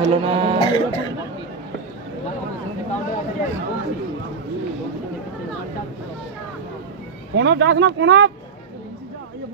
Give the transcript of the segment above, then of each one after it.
হলো না।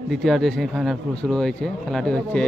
দ্বিতীয়ার্ধে সেমিফাইনাল শুরু হয়েছে। খেলাটি হচ্ছে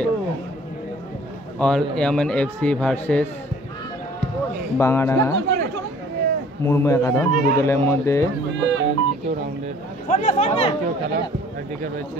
অল ইয়ামেন এফসি ভার্সেস বাঙাডাঙ্গা মুর্মু একাদশ। দু দলের মধ্যে দ্বিতীয় রাউন্ডের দ্বিতীয় খেলা। একদিকে রয়েছে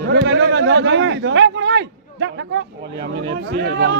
অল ইয়ামেন এফসি এবং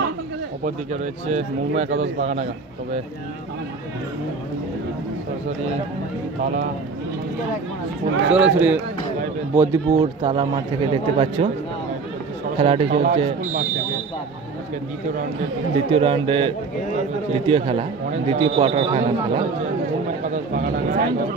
অপরদিকে রয়েছে মুর্মু একাদশ বাঙাডাঙ্গা। তবে সরাসরি বদ্দিপুর তালা মাঠ থেকে দেখতে পাচ্ছ খেলাটি চলছে। দ্বিতীয় রাউন্ডের দ্বিতীয় খেলা, দ্বিতীয় কোয়ার্টার ফাইনাল খেলা।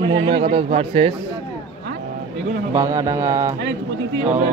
মুর্মু একাদশ ভার্সেস বাঙাডাঙ্গা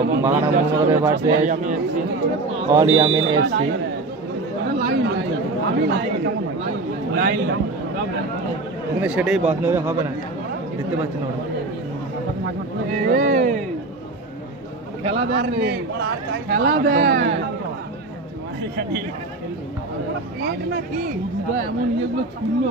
মুর্মু একাদশ ভার্সেস অল ইয়ামিন এফসি। এখানে সেটাই বাস নইলে হবে না, দেখতে পাচ্ছেন ওরা খেলা দেন খেলা দেন এমন ইয়েগুলো ছুড়ল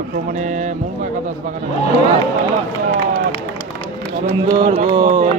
আক্রমণে মুর্মু একাদশ বাঙাডাঙ্গা। সুন্দর গোল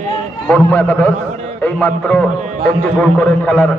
মুর্মু একাদশ এই মাত্র একটি গোল করে খেলার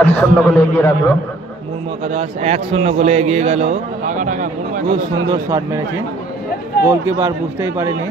1-0 গোলে এগিয়ে রাখলো। মুর্মু একাদশ 1-0 গোলে এগিয়ে গেল। খুব সুন্দর শট মেরেছে, গোলকিপার বুঝতেই পারেনি।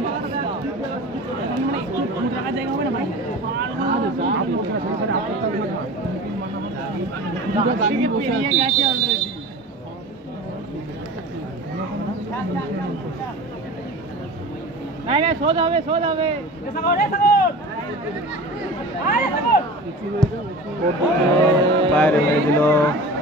বাইরে মেরে দিল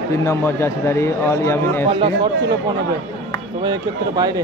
3 নম্বর জার্সিধারী অল ইয়ামিন এফসি। শট ছিল 15, তবে এক্ষেত্রে বাইরে।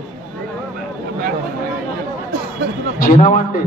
জিনা মান্ডি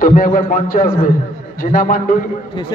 তুমি একবার মঞ্চে আসবে। জিনা মান্ডি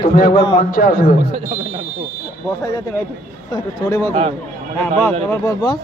তুমি একবার মঞ্চে আসবে। বসা যাচ্ছে না, একটু ছড়ে বস। হ্যাঁ বস, আবার বস বস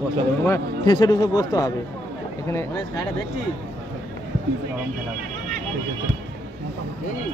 বসা যাবে মানে ঠেসে ঠেসে বসতে হবে এখানে।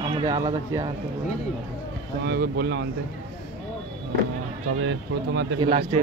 আমাদের আলাদা চেয়ার আনতে বললাম আনতে। তবে প্রথমার্ধের লাস্টে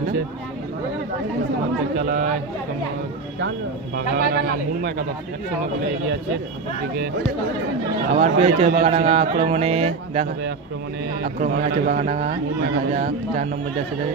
খেলায় বাঙাডাঙ্গা মুর্মু একাদশ 1-0 গোলে এগিয়ে আছে। অপরদিকে আবার পেয়েছে বাঙাডাঙ্গা আক্রমণে। দেখা আক্রমণে আছে বাঙাডাঙ্গা। দেখা যাক 4 নম্বর জার্সিধারী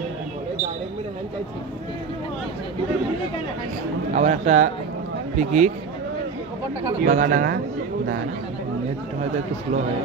আবার একটা পিকিক বাঙাডাঙ্গা। নেট হয়তো একটু স্লো হয়।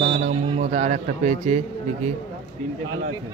বাঙাডাঙ্গা মুর্মু আর একটা পেয়েছে দেখি। 3টে খেলা আছে।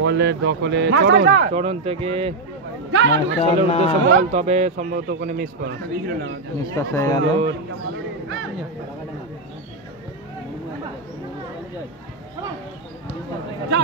বলের দখলে চরণ থেকে বল, তবে সম্ভবত ওখানে মিস হয়ে গেল।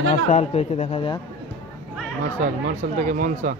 মার্শাল পেয়েছে, দেখা যাক। মার্শাল থেকে মনসা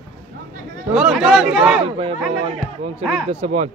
বংশীর উদ্দেশ্যে বল,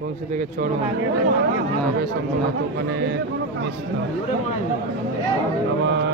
বংশী থেকে চরণ, সম্ভবত ওখানে মিস।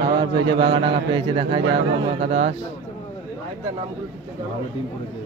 আবার পেয়েছে বাঙাডাঙ্গা পেয়েছে, দেখা যাক। মুর্মু একাদশ ভালো টিম করেছে।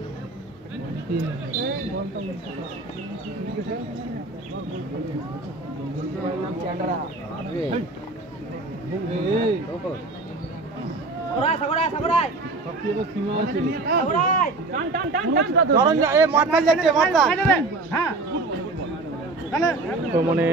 মনে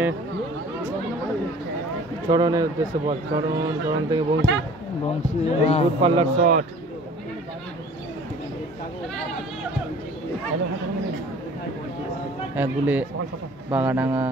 চরণের উদ্দেশ্যে বল, চরণ থেকে বংশী দূরপাল্লার শট। এক গোলে বাঙাডাঙ্গা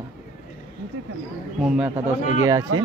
মুর্মু একাদশ এগিয়ে আছে।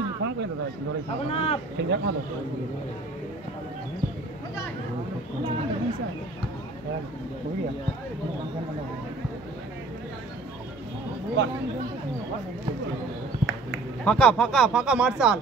ফাঁকা ফাঁকা ফাঁকা মার্শাল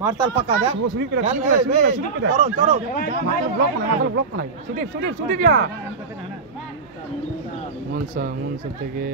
মার্শাল ফাঁকা দেখ চরণ চরণ মার্শাল ব্লক নাই সুদীপ সুদীপ সুদীপ ইয়া মনসা থেকে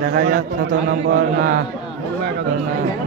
দেখা যাক 17 নম্বর না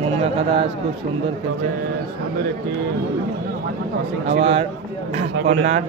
মুন্না দাস খুব সুন্দর খেলছে, সুন্দর একটি আবার কর্নার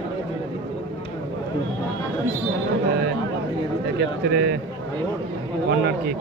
এক্ষেত্রে কর্নার কিক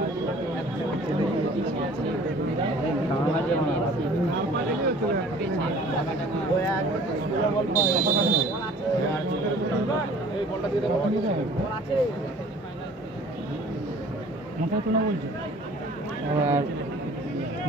আবার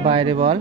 বাইরে বল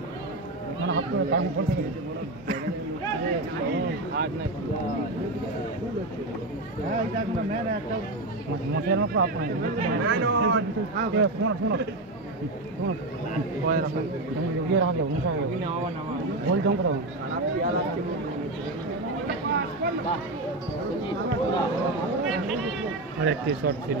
আর একটি শট ছিল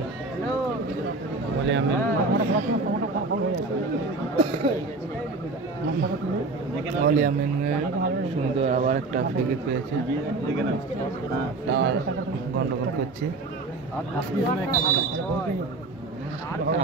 বলে আমি সুন্দর আবার একটা ফ্রি কিক পেয়েছে, গন্ডগোল করছে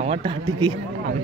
আমার টাটি কি আমি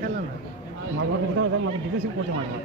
খেলা না ডিফেন্সিভ করছে বাংলা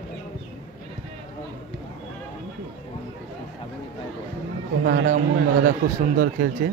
খুব সুন্দর খেলছে।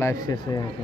লাইভ শেষ হয়ে গেছে।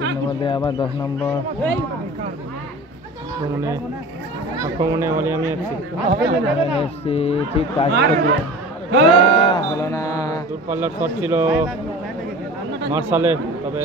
3 নম্বর দিয়ে আবার 10 নম্বর আক্রমণে বলে আমি এসছি ঠিক কাজ করছি হলো না, দূরপাল্লার শট ছিল মার্শালের, তবে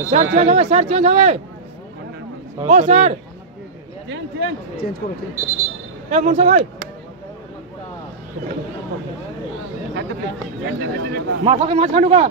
মার্শালকে মাঝখানে ঢুকা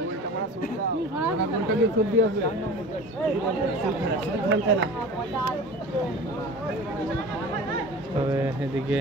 তবে এদিকে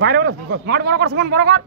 বাইরে মাঠ বড় কর, সমান বড় কর।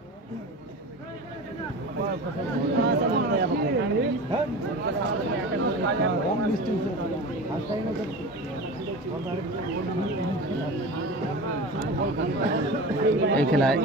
এই খেলায়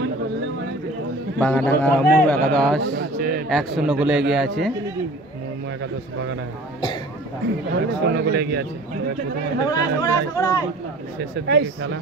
বাগাডাঙ্গা মুর্মু একাদশ 1-0 গোলে এগিয়ে আছে। মুর্মু একাদশ বাগাডাঙ্গা 1-0 গোলে এগিয়ে আছে। শেষের দিকে খেলা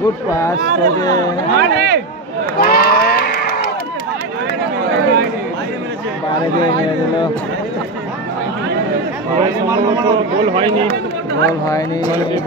গুড পাস বাইরে দিয়ে মেরে দিল, গোল হয়নি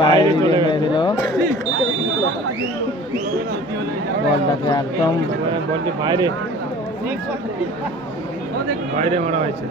বাইরে দিয়ে মেরে দিল বলটাকে, একদম বলটি বাইরে মারা হয়েছে।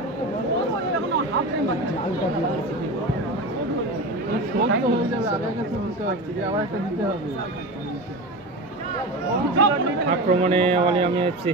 আক্রমণে আমি এসছি,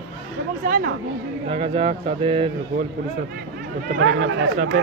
দেখা যাক তাদের গোল পরিশোধ করতে পারে কিনা ফার্স্ট হাফে।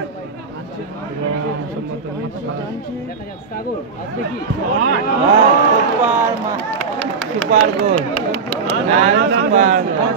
সুপার গোল,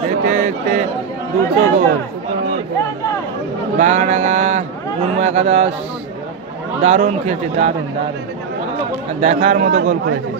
দেখতে দেখতে দুটো গোল। বাগানাঙ্গা মুনমু একাদশ দারুণ খেলছে, দারুণ দারুণ দেখার মতো গোল করেছে।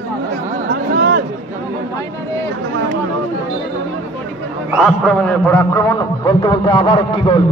আক্রমণের পর আক্রমণ বলতে বলতে আবার একটি গোল।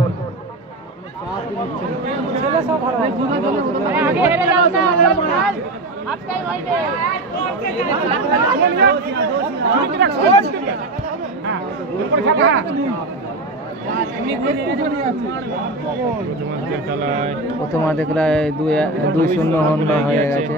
প্রথমার্ধের খেলায় 2-0 হন্ডা হয়ে গেছে।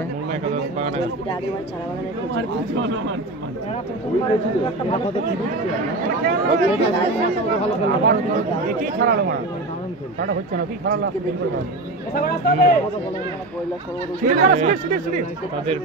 তাদের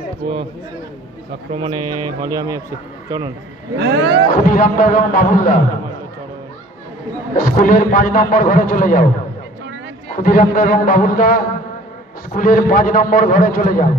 আক্রমণে হলিয়ামি এফসি চরণ ক্ষুদিরামদা এবং বাবুলদা স্কুলের 5 নম্বর ঘরে চলে যাও। ক্ষুদিরামদা এবং বাবুলদা স্কুলের 5 নম্বর ঘরে চলে যাও।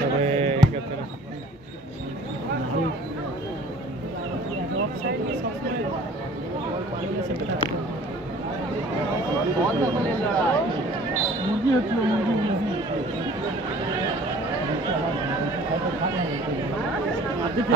তবে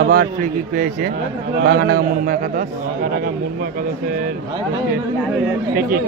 আবার ফ্রি কিক পেয়েছে বাগানাঙ্গা মুনমু একাদশ। বাগানাঙ্গা মুনমু একাদশের ফ্রি কিক।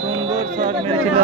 সুন্দর শট মেরেছিল,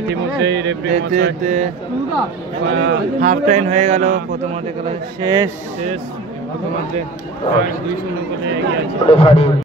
ইতিমধ্যেই হাফ টাইম হয়ে গেল। প্রথমার্ধের খেলা শেষ। প্রথমার্ধে 2-0 করে এগিয়ে আছে।